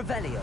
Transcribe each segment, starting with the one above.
Revelio.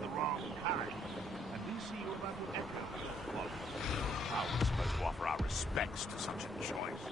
The wrong kind. And we see you about to echo. What? How are we supposed to offer our respects to such a choice?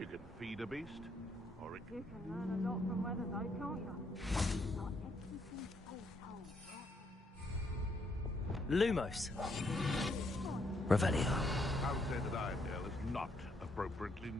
You can feed a beast, or it can... You can learn a lot from weather, though, can't you? Not everything's all told, Lumos. Revelio. I would say that Iredale is not appropriately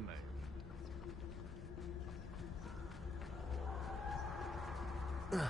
named.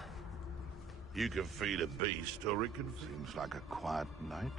You can feed a beast, or it can seems like a quiet night.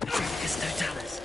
Totalis.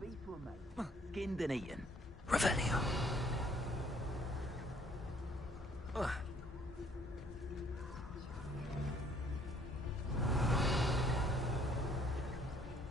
Beast were made, skinned and eaten. Revelio.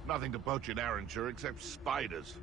Nothing to poach in Arrowshire except spiders.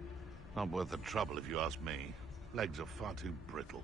Not worth the trouble if you ask me. Legs are far too brittle.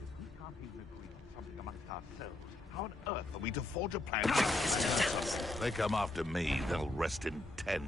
If we can't even agree on something amongst ourselves, how on earth are we to forge a plan? If they come after me, they'll rest in 10.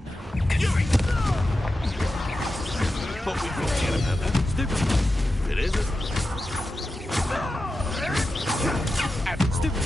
Thought we'd forget about that. Stupid. It isn't. Stupid.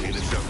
Here to show.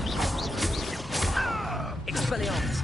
Expelliarmus.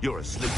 You're asleep.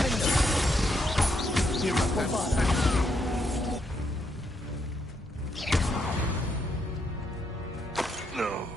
No.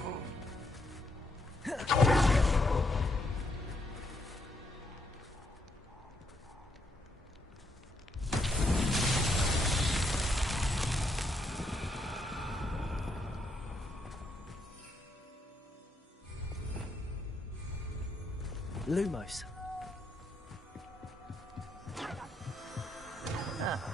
Lumos.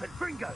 Confringo!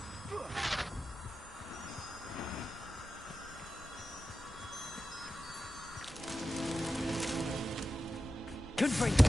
Confringo.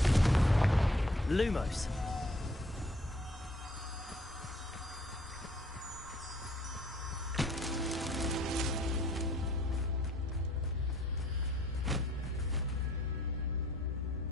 Lumos.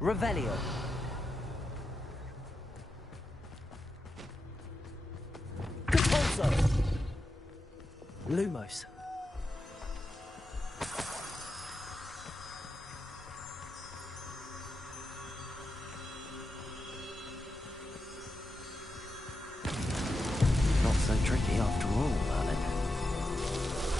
Revelio. Capulso. Lumos. Not so tricky after all, Merlin.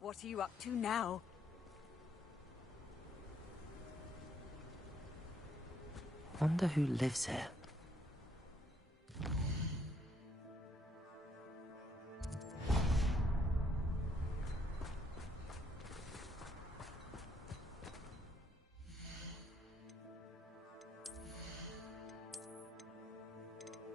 What are you up to now? Wonder who lives here.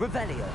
Revelio.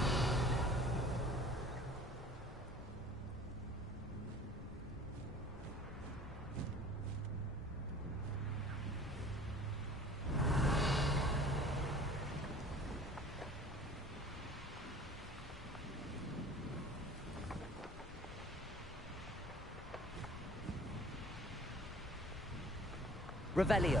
Revelio.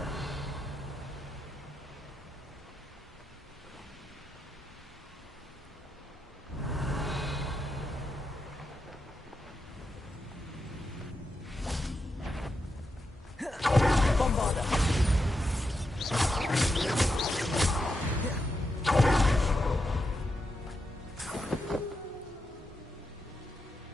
Bombarda.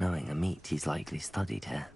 Knowing a meat, he's likely studied here.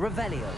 Revelio.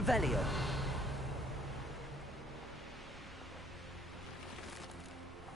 Revelio.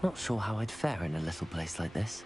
Not sure how I'd fare in a little place like this.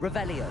Revelio.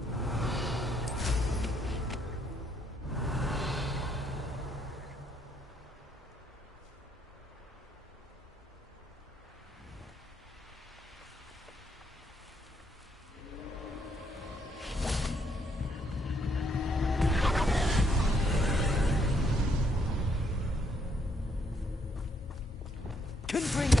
Confringo.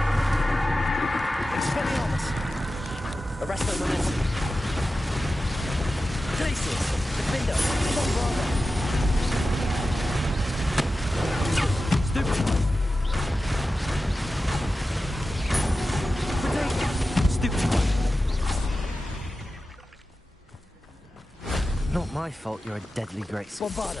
Not my fault you're a deadly great Swabada.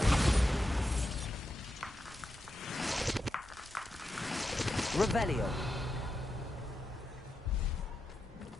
Revelio.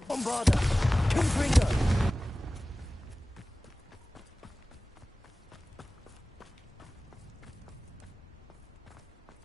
Bombarda. Confringo.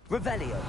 Revelio.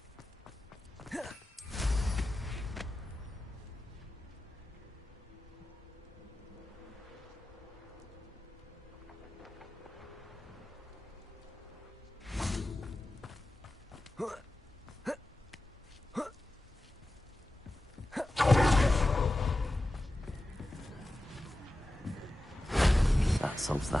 That solves that.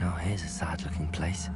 Now here's a sad-looking place.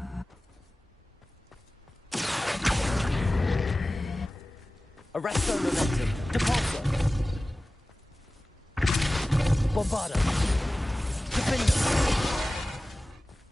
Arresto momentum. Depulso. Bombardo. Defendo.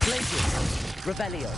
Glacius. Revelio.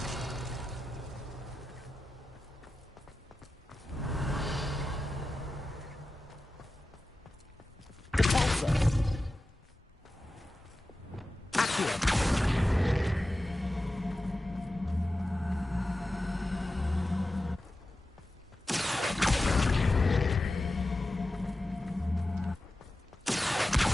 Depulso. Accio.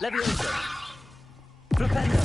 Levioso. Flipendo.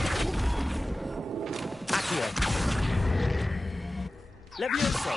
Accio. Levioso.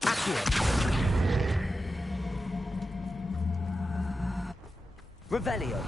Accio. Revelio.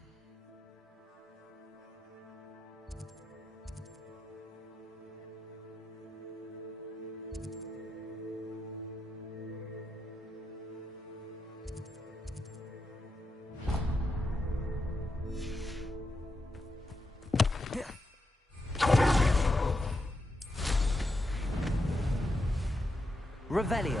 Revelio.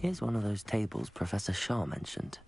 Here's one of those tables Professor Shaw mentioned.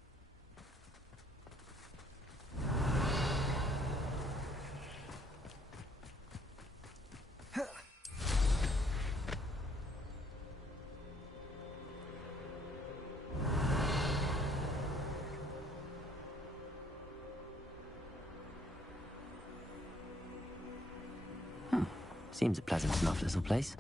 Seems a pleasant enough little place.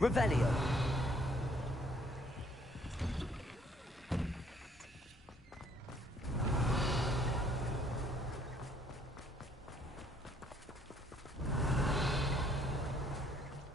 Revelio.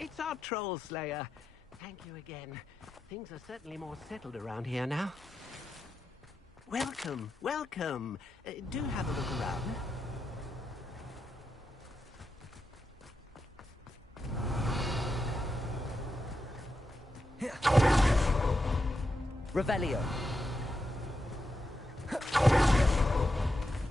It's our troll slayer. Thank you again. Things are certainly more settled around here now. Welcome, welcome. Do have a look around. Revelio.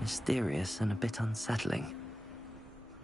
Mysterious and a bit unsettling.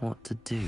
What to do?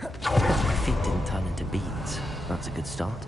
My feet didn't turn into beads. That's a good start.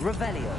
Revelio.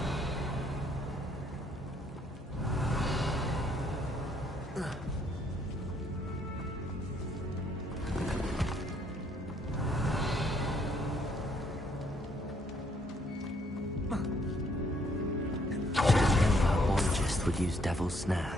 Should have known her origist would use Devil's Snare.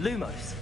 Lumos.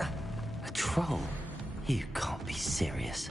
A troll? You can't be serious.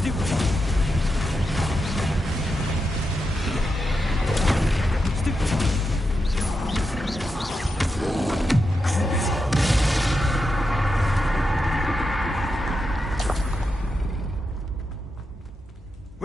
Stupid.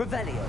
Revelio.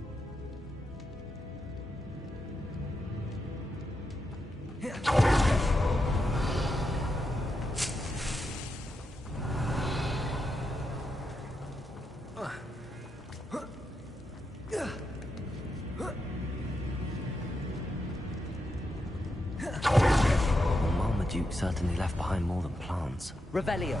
Duke certainly left behind more than plants. Revelio.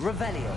Revelio.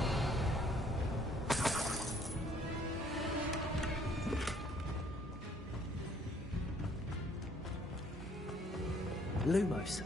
Lumos.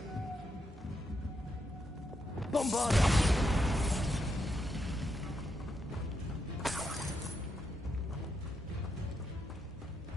Bombarda.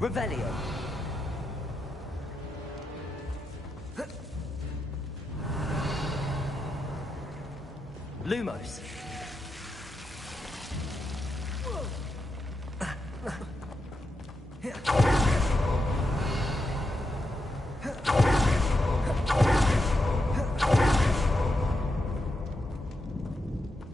Revelio. Lumos.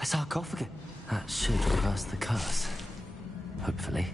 A sarcophagus. That should reverse the curse. Hopefully.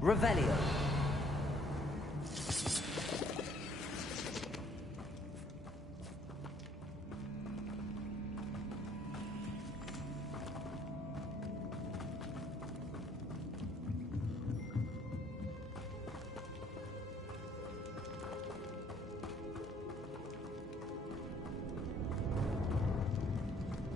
Revelio.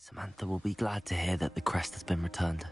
Samantha will be glad to hear that the crest has been returned.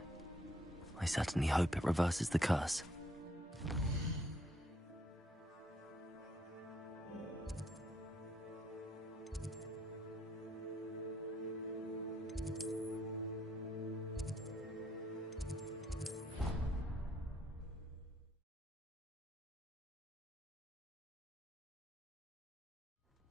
I certainly hope it reverses the curse.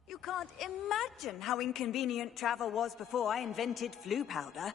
You can't imagine how inconvenient travel was before I invented flu powder.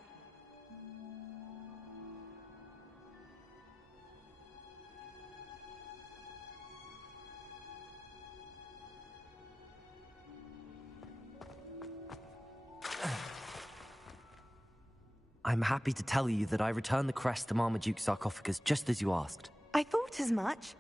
I'm happy to tell you that I returned the crest to Marmaduke's sarcophagus just as you asked. I thought as much.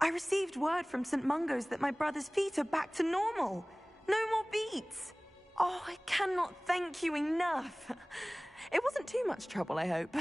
I received word from St. Mungo's that my brother's feet are back to normal. No more beats. Oh, I cannot thank you enough. It wasn't too much trouble, I hope.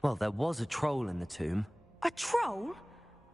Well, there was a troll in the tomb. A troll?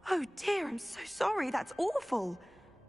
Oh dear, I'm so sorry. That's awful.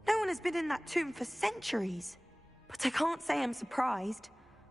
No one has been in that tomb for centuries. But I can't say I'm surprised.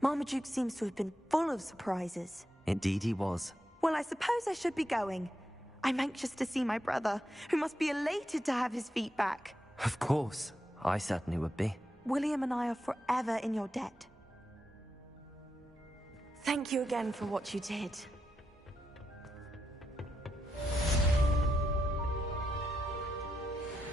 Marmaduke seems to have been full of surprises. Indeed he was. Well, I suppose I should be going. I'm anxious to see my brother, who must be elated to have his feet back. Of course. I certainly would be. William and I are forever in your debt. Thank you again for what you did.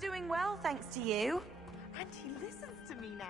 doing well, thanks to you. And he listens to me now.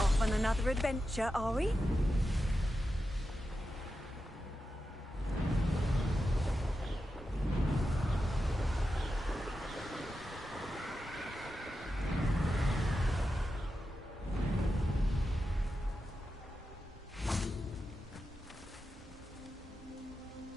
Off on another adventure, are we?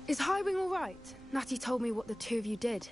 Is Highwing all right? Natty told me what the two of you did.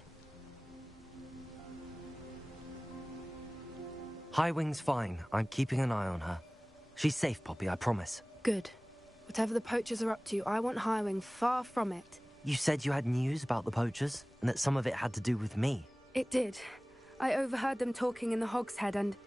Highwing's fine. I'm keeping an eye on her. She's safe, Poppy, I promise. Good. Whatever the poachers are up to, I want Highwing far from it. You said you had news about the poachers, and that some of it had to do with me. It did. I overheard them talking in the Hogshead, and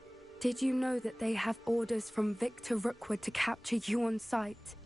did you know that they have orders from Victor Rookwood to capture you on sight?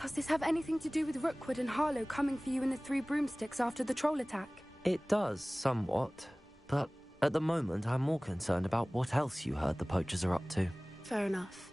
Does this have anything to do with Rookwood and Harlow coming for you in the Three Broomsticks after the troll attack? It does, somewhat. But at the moment, I'm more concerned about what else you heard the poachers are up to. Fair enough.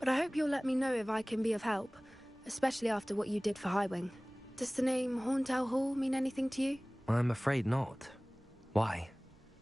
But I hope you'll let me know if I can be of help, especially after what you did for Highwing. Does the name Horntown Hall mean anything to you? I'm afraid not. Why?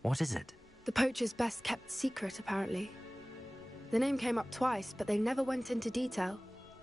What is it? The poachers' best kept secret, apparently. The name came up twice, but they never went into detail.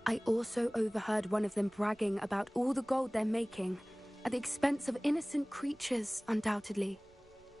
I also overheard one of them bragging about all the gold they're making, at the expense of innocent creatures, undoubtedly.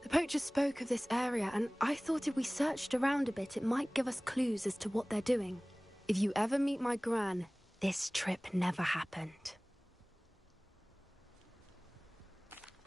The poachers spoke of this area, and I thought if we searched around a bit, it might give us clues as to what they're doing. If you ever meet my gran, this trip never happened.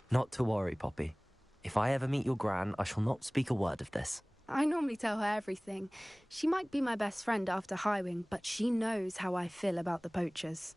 Not to worry, Poppy. If I ever meet your gran, I shall not speak a word of this. I normally tell her everything. She might be my best friend after Highwing, but she knows how I feel about the poachers.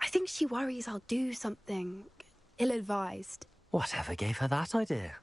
I think she worries I'll do something ill-advised. Whatever gave her that idea?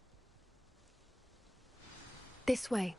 This way.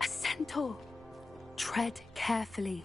A centaur. Tread carefully.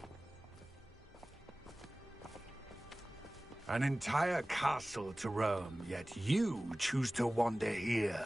An entire castle to roam, yet you choose to wander here.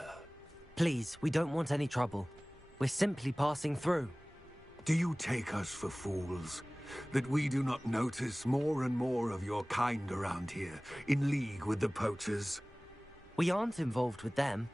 Please, we don't want any trouble. We're simply passing through. Do you take us for fools? That we do not notice more and more of your kind around here, in league with the poachers? We aren't involved with them.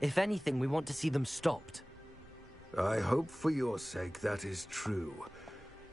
If anything, we want to see them stopped. I hope for your sake that is true.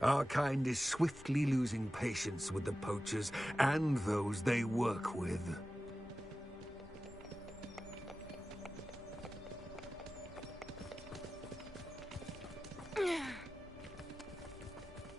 Our kind is swiftly losing patience with the poachers and those they work with.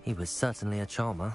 He was certainly a charmer.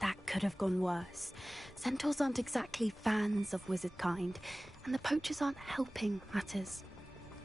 That could have gone worse. Centaurs aren't exactly fans of wizard kind, and the poachers aren't helping matters.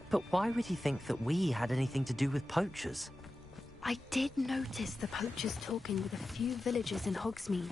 But why would he think that we had anything to do with poachers? I did notice the poachers talking with a few villagers in Hogsmeade.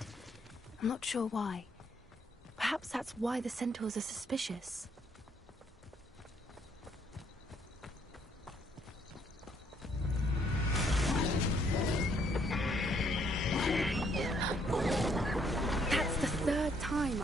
I'm not sure why. Perhaps that's why the centaurs are suspicious.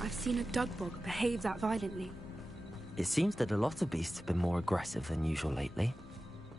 I've seen a dugbog behave that violently. It seems that a lot of beasts have been more aggressive than usual lately.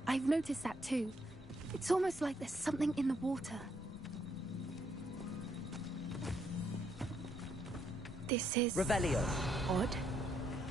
I've noticed that too. It's almost like there's something in the water. This is... Revelio. odd.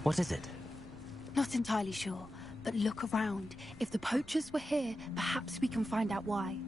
What is it? Not entirely sure, but look around. If the poachers were here, perhaps we can find out why.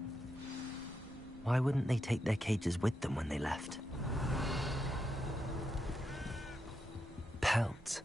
Why wouldn't they take their cages with them when they left? Pelts.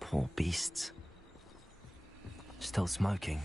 Poor beasts. Still smoking.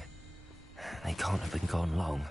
They can't have been gone long.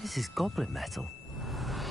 This is goblin metal.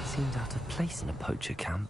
Seems out of place in a poacher camp.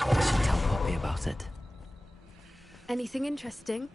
I should tell Poppy about it. Anything interesting?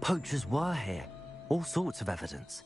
Poachers were here. All sorts of evidence.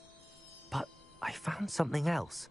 But I found something else.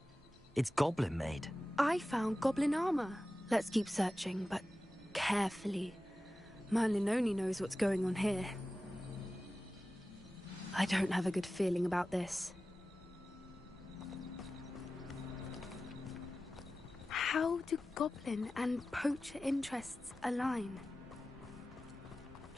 It's goblin-made. I found goblin armor. Let's keep searching, but carefully. Merlin only knows what's going on here. I don't have a good feeling about this. How do goblin and poacher interests align?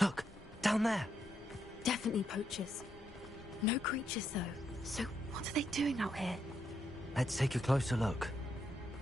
Look, down there. Definitely poachers. No creatures, though. So what are they doing out here? Let's take a closer look.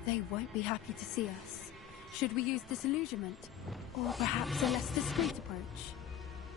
They won't be happy to see us. Should we use disillusionment? Or perhaps a less discreet approach?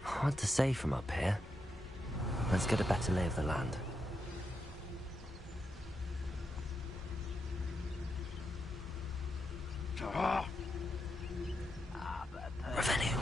Hard to say from up here. Let's get a better lay of the land. Revelio.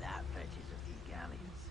That fetches a few galleons.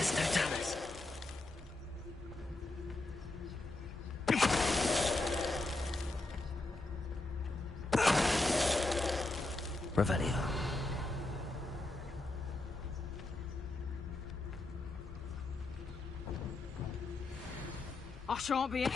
It's no Dallas. Revelio. I shan't be... It's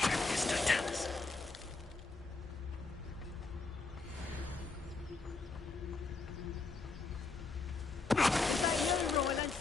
no Dallas. Is that you, Royland?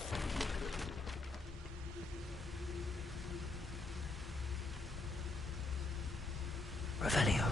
Revelio.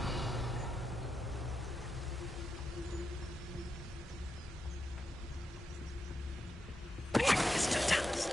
It's no Dallas.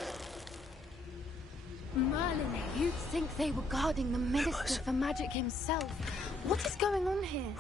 Merlin, you'd think they were guarding the Minister for Magic himself. What is going on here?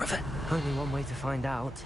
Only one way to find out.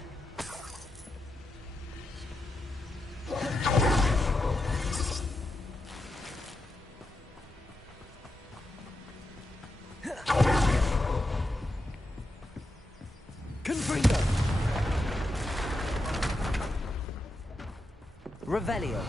Confringo. Revelio.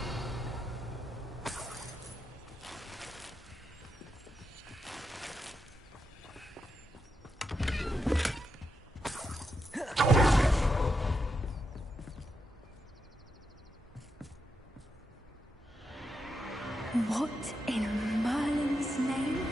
What in Merlin's name?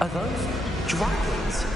Are those dragons?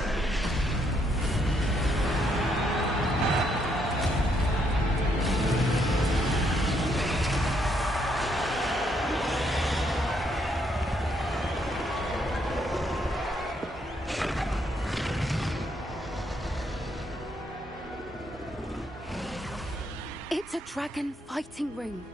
It's a dragon fighting ring.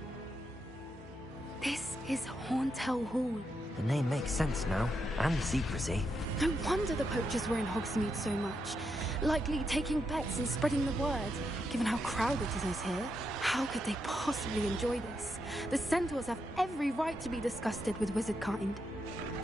This is Hauntel Hall. The name makes sense now, and the secrecy. No wonder the poachers were in Hogsmeade so much. Likely taking bets and spreading the word. Given how crowded it is here, how could they possibly enjoy this? The centaurs have every right to be disgusted with wizard kind.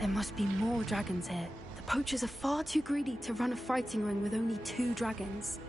There must be more dragons here. The poachers are far too greedy to run a fighting ring with only 2 dragons.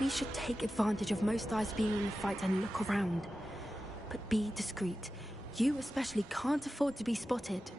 We should take advantage of most eyes being in the fight and look around. But be discreet. You especially can't afford to be spotted.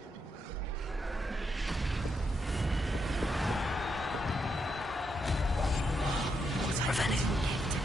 To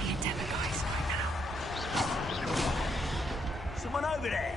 be a demiguise right now. Someone over there.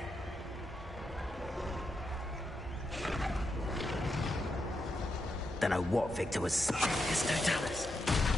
Don't know what Victor was saying. It's no Dallas.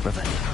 Revelio.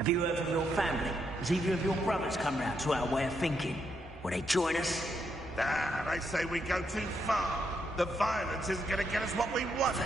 Have you heard from your family? Has either of your brothers come round to our way of thinking? Will they join us? Ah, they say we go too far. The violence isn't going to get us what we want.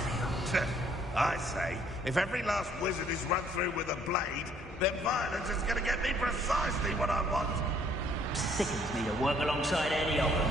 I say, if every last wizard is run through with a blade, then violence is going to get me precisely what I want. Sickens me to work alongside any of them.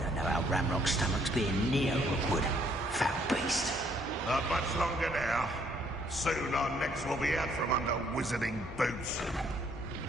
Don't know how Ramrock's stomach's being near Rookwood. Foul beast. Not much longer now. Soon our necks will be out from under wizarding boots.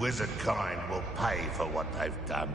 Wizard kind will pay for what they've done.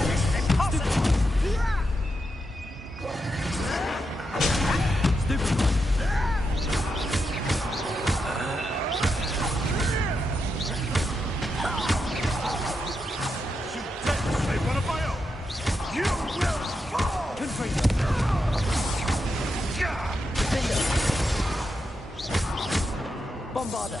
Bombarder.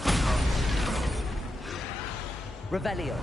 Revelio.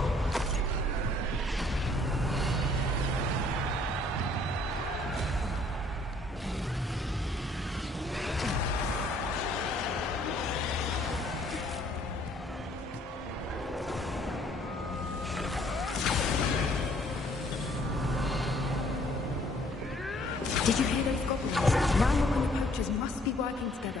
Did you hear those goblins? Ramrock and the poachers must be working together.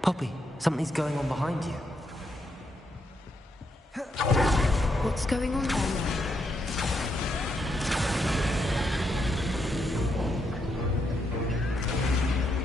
Poppy, something's going on behind you. What's going on down there?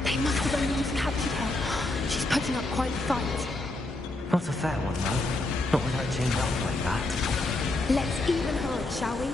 They must have only just captured her. She's putting up quite a fight. Not a fair one, though. Not with her chained up like that. Let's even her up, shall we?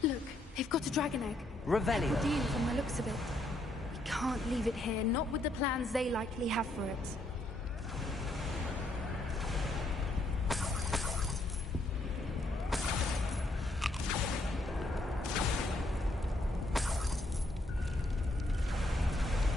Look, they've got a dragon egg. Revelio. Dean from the looks of it. We can't leave it here, not with the plans they likely have for it.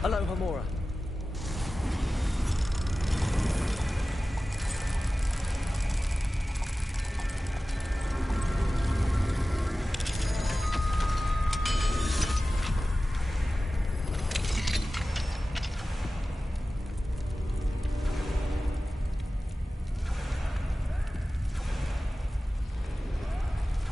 Hello, Hamura.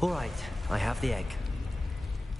All right, I have the egg.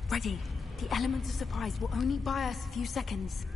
Ready. The element of surprise will only buy us a few seconds.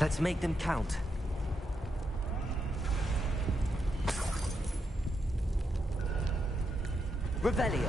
Let's make them count. Revelio.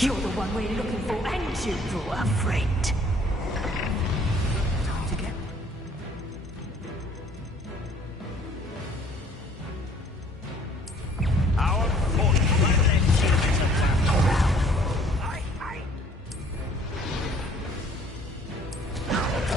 You're the one we're looking for, and you brought a friend. Time to get... Our fortune.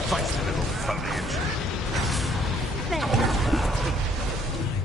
Face a little foliage.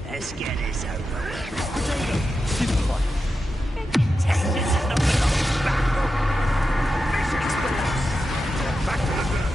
Let's get this over with. Superfly. This is not Back to the dirt.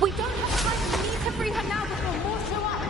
We don't have time. We need to free her now before more show up.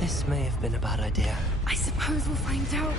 This may have been a bad idea. I suppose we'll find out.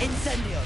Incendio!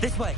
This way!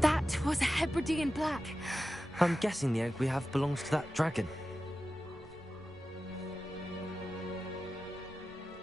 That was a Hebridean black. I'm guessing the egg we have belongs to that dragon.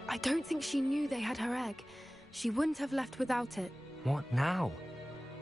I don't think she knew they had her egg. She wouldn't have left without it. What now?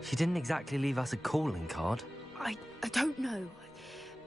She didn't exactly leave us a calling card. I don't know.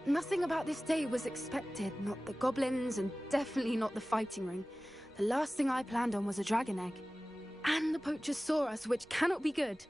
Nothing about this day was expected. Not the goblins, and definitely not the fighting ring. The last thing I planned on was a dragon egg. And the poachers saw us, which cannot be good.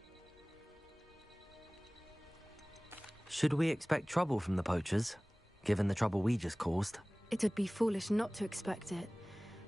Should we expect trouble from the poachers, given the trouble we just caused? It'd be foolish not to expect it.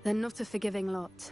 They're not a forgiving lot.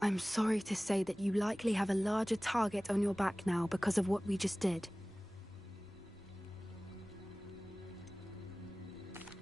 I'm sorry to say that you likely have a larger target on your back now because of what we just did.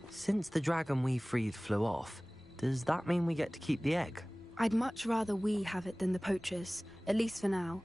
Since the dragon we freed flew off, does that mean we get to keep the egg? I'd much rather we have it than the poachers, at least for now.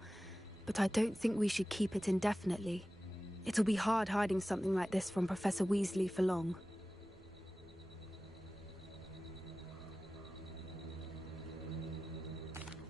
But I don't think we should keep it indefinitely. It'll be hard hiding something like this from Professor Weasley for long.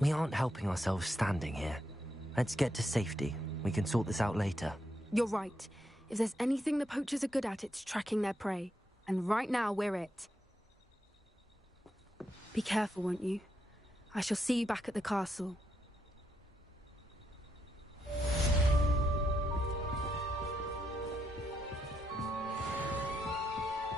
We aren't helping ourselves standing here. Let's get to safety. We can sort this out later. You're right. If there's anything the poachers are good at, it's tracking their prey. And right now, we're it. Be careful, won't you? I shall see you back at the castle.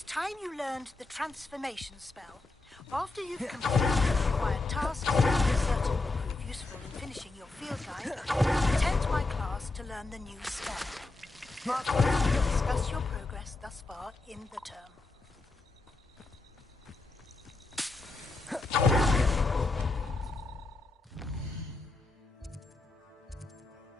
It's time you learned the transformation spell. After you've completed the required task, certain will prove useful in finishing your field guide, attend my class to learn the new spell. Afterwards, we'll discuss your progress thus far in the term.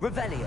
Revelio.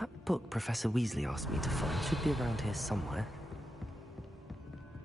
That book Professor Weasley asked me to find should be around here somewhere.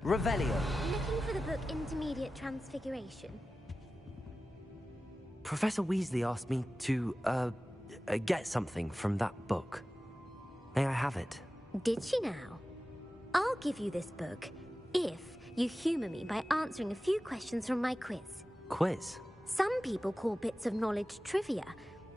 Revelio. Looking for the book Intermediate Transfiguration? Professor Weasley asked me to, get something from that book. May I have it? Did she now? I'll give you this book if you humor me by answering a few questions from my quiz. Quiz? Some people call bits of knowledge trivia.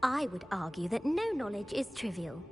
I would argue that no knowledge is trivial.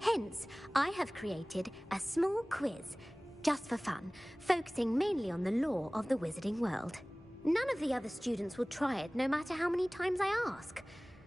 Hence, I have created a small quiz, just for fun, focusing mainly on the lore of the wizarding world. None of the other students will try it, no matter how many times I ask.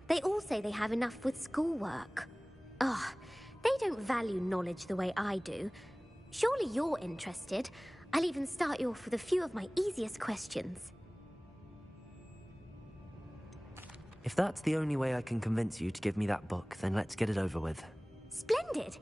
They all say they have enough with schoolwork. Ugh, they don't value knowledge the way I do. Surely you're interested. I'll even start you off with a few of my easiest questions. If that's the only way I can convince you to give me that book, then let's get it over with. Splendid!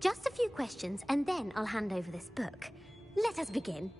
Just a few questions, and then I'll hand over this book. Let us begin.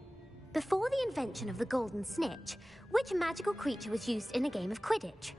Before the invention of the golden snitch, which magical creature was used in a game of Quidditch?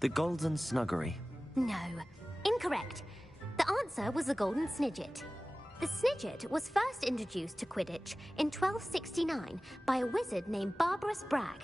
The Golden Snuggery. No. Incorrect. The answer was the golden snidget. The snidget was first introduced to Quidditch in 1269 by a wizard named Barbarous Bragg.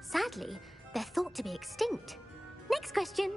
Sadly, they're thought to be extinct. Next question.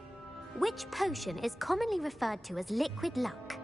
Which potion is commonly referred to as liquid luck?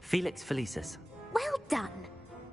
Felix Felicis. Well done.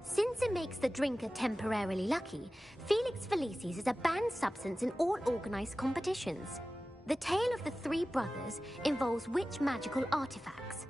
Since it makes the drinker temporarily lucky, Felix Felicis is a banned substance in all organized competitions. The tale of the three brothers involves which magical artifacts?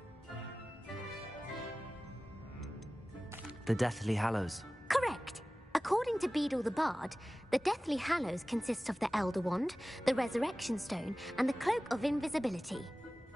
The Deathly Hallows. Correct. According to Beedle the Bard, the Deathly Hallows consists of the Elder Wand, the Resurrection Stone, and the Cloak of Invisibility.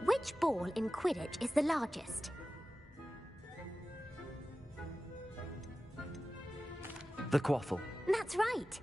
Which ball in Quidditch is the largest? The quaffle. That's right.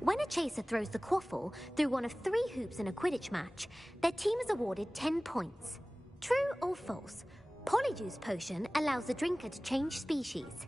When a chaser throws the quaffle through one of 3 hoops in a Quidditch match, their team is awarded 10 points. True or false? Polyjuice Potion allows the drinker to change species.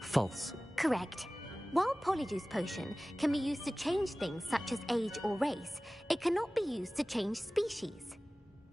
False. Correct. While Polyjuice Potion can be used to change things such as age or race, it cannot be used to change species.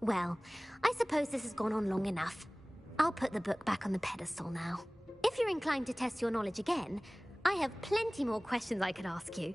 Well, I suppose this has gone on long enough. I'll put the book back on the pedestal now. If you're inclined to test your knowledge again, I have plenty more questions I could ask you.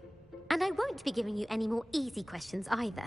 And I won't be giving you any more easy questions either.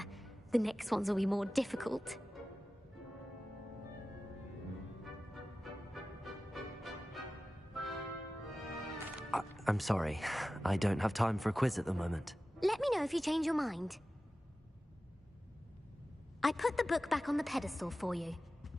The next ones will be more difficult. I'm sorry. I don't have time for a quiz at the moment. Let me know if you change your mind. I put the book back on the pedestal for you.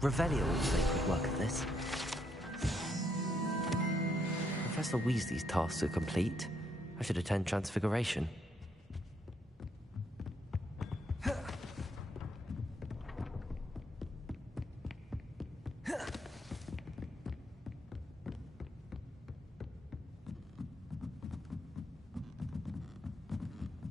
Revelio will make quick work of this. Professor Weasley's tasks are complete. I should attend Transfiguration.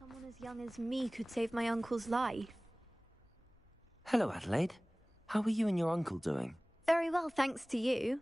Someone as young as me could save my uncle's life. Hello, Adelaide. How are you and your uncle doing? Very well, thanks to you.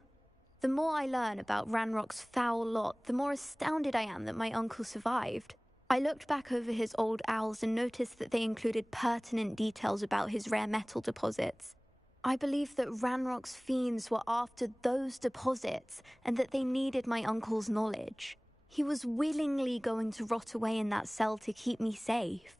The more I learn about Ranrock's foul lot, the more astounded I am that my uncle survived. I looked back over his old owls and noticed that they included pertinent details about his rare metal deposits. I believe that Ranrock's fiends were after those deposits and that they needed my uncle's knowledge. He was willingly going to rot away in that cell to keep me safe.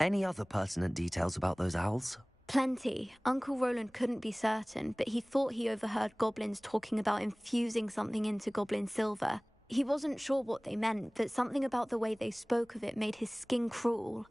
Any other pertinent details about those owls? Plenty. Uncle Roland couldn't be certain, but he thought he overheard goblins talking about infusing something into goblin silver. He wasn't sure what they meant, but something about the way they spoke of it made his skin crawl.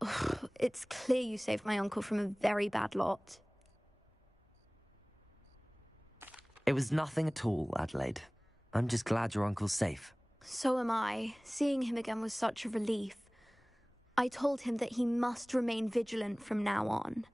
Ugh, it's clear you saved my uncle from a very bad lot. It was nothing at all, Adelaide. I'm just glad your uncle's safe. So am I. Seeing him again was such a relief. I told him that he must remain vigilant from now on.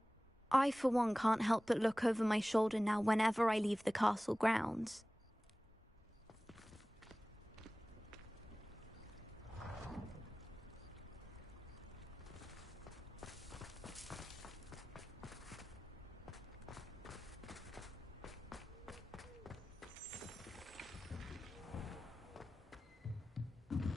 I, for one, can't help but look over my shoulder now whenever I leave the castle grounds.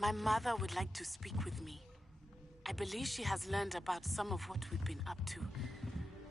My mother would like to speak with me. I believe she has learned about some of what we've been up to.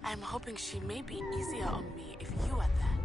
I am hoping she may be easier on me if you are there.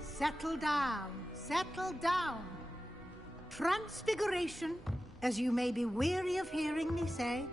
Settle down. Settle down. Transfiguration, as you may be weary of hearing me say,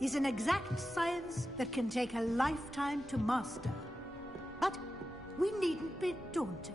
is an exact science that can take a lifetime to master. But we needn't be daunted.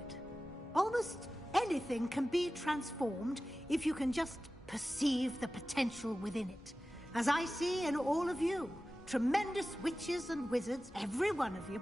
Almost anything can be transformed if you can just perceive the potential within it. As I see in all of you, tremendous witches and wizards, every one of you.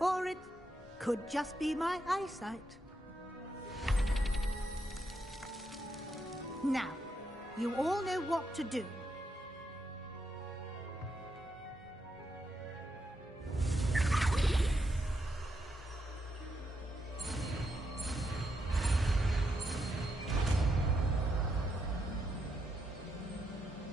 Or it could just be my eyesight. Now, you all know what to do.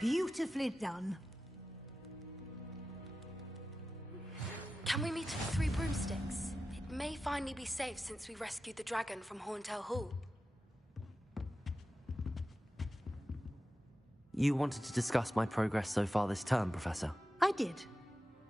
Beautifully done. Can we meet at the Three Broomsticks? It may finally be safe since we rescued the dragon from Horntail Hall. You wanted to discuss my progress so far this term, Professor? I did.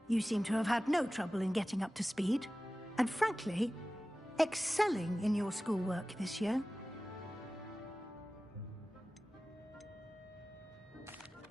You seem to have had no trouble in getting up to speed. And frankly, excelling in your schoolwork this year.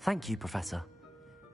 Thank you, Professor.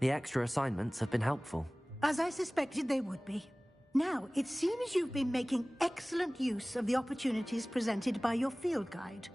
The extra assignments have been helpful. As I suspected they would be. Now, it seems you've been making excellent use of the opportunities presented by your field guide.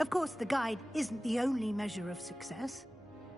Of course, the guide isn't the only measure of success.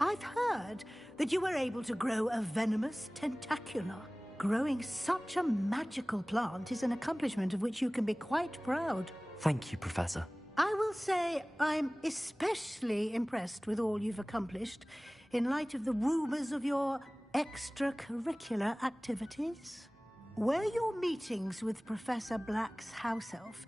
I've heard that you were able to grow a venomous tentacula. Growing such a magical plant is an accomplishment of which you can be quite proud. Thank you, Professor. I will say I'm especially impressed with all you've accomplished in light of the rumors of your extracurricular activities. Were your meetings with Professor Black's house elf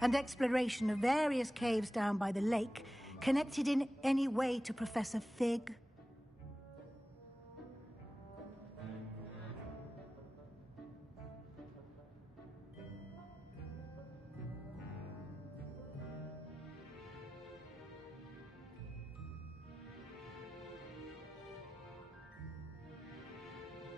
and exploration of various caves down by the lake connected in any way to Professor Fig?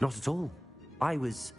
Not at all. I was,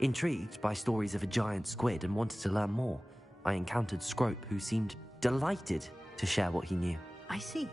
intrigued by stories of a giant squid and wanted to learn more. I encountered Scrope, who seemed delighted to share what he knew. I see.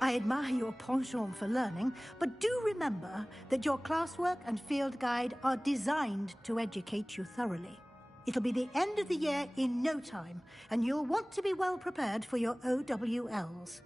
I admire your penchant for learning, but do remember that your classwork and field guide are designed to educate you thoroughly. It'll be the end of the year in no time, and you'll want to be well prepared for your OWLs.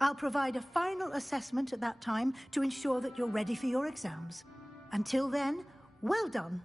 I'll provide a final assessment at that time to ensure that you're ready for your exams. Until then, well done.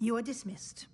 You are dismissed.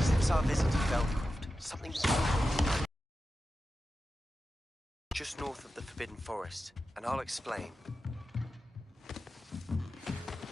Since our visit to Belcroft, something's just north of the Forbidden Forest, and I'll explain.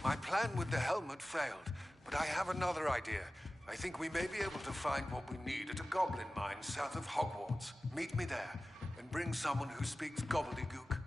My plan with the helmet failed, but I have another idea. I think we may be able to find what we need at a goblin mine south of Hogwarts. Meet me there, and bring someone who speaks gobbledygook.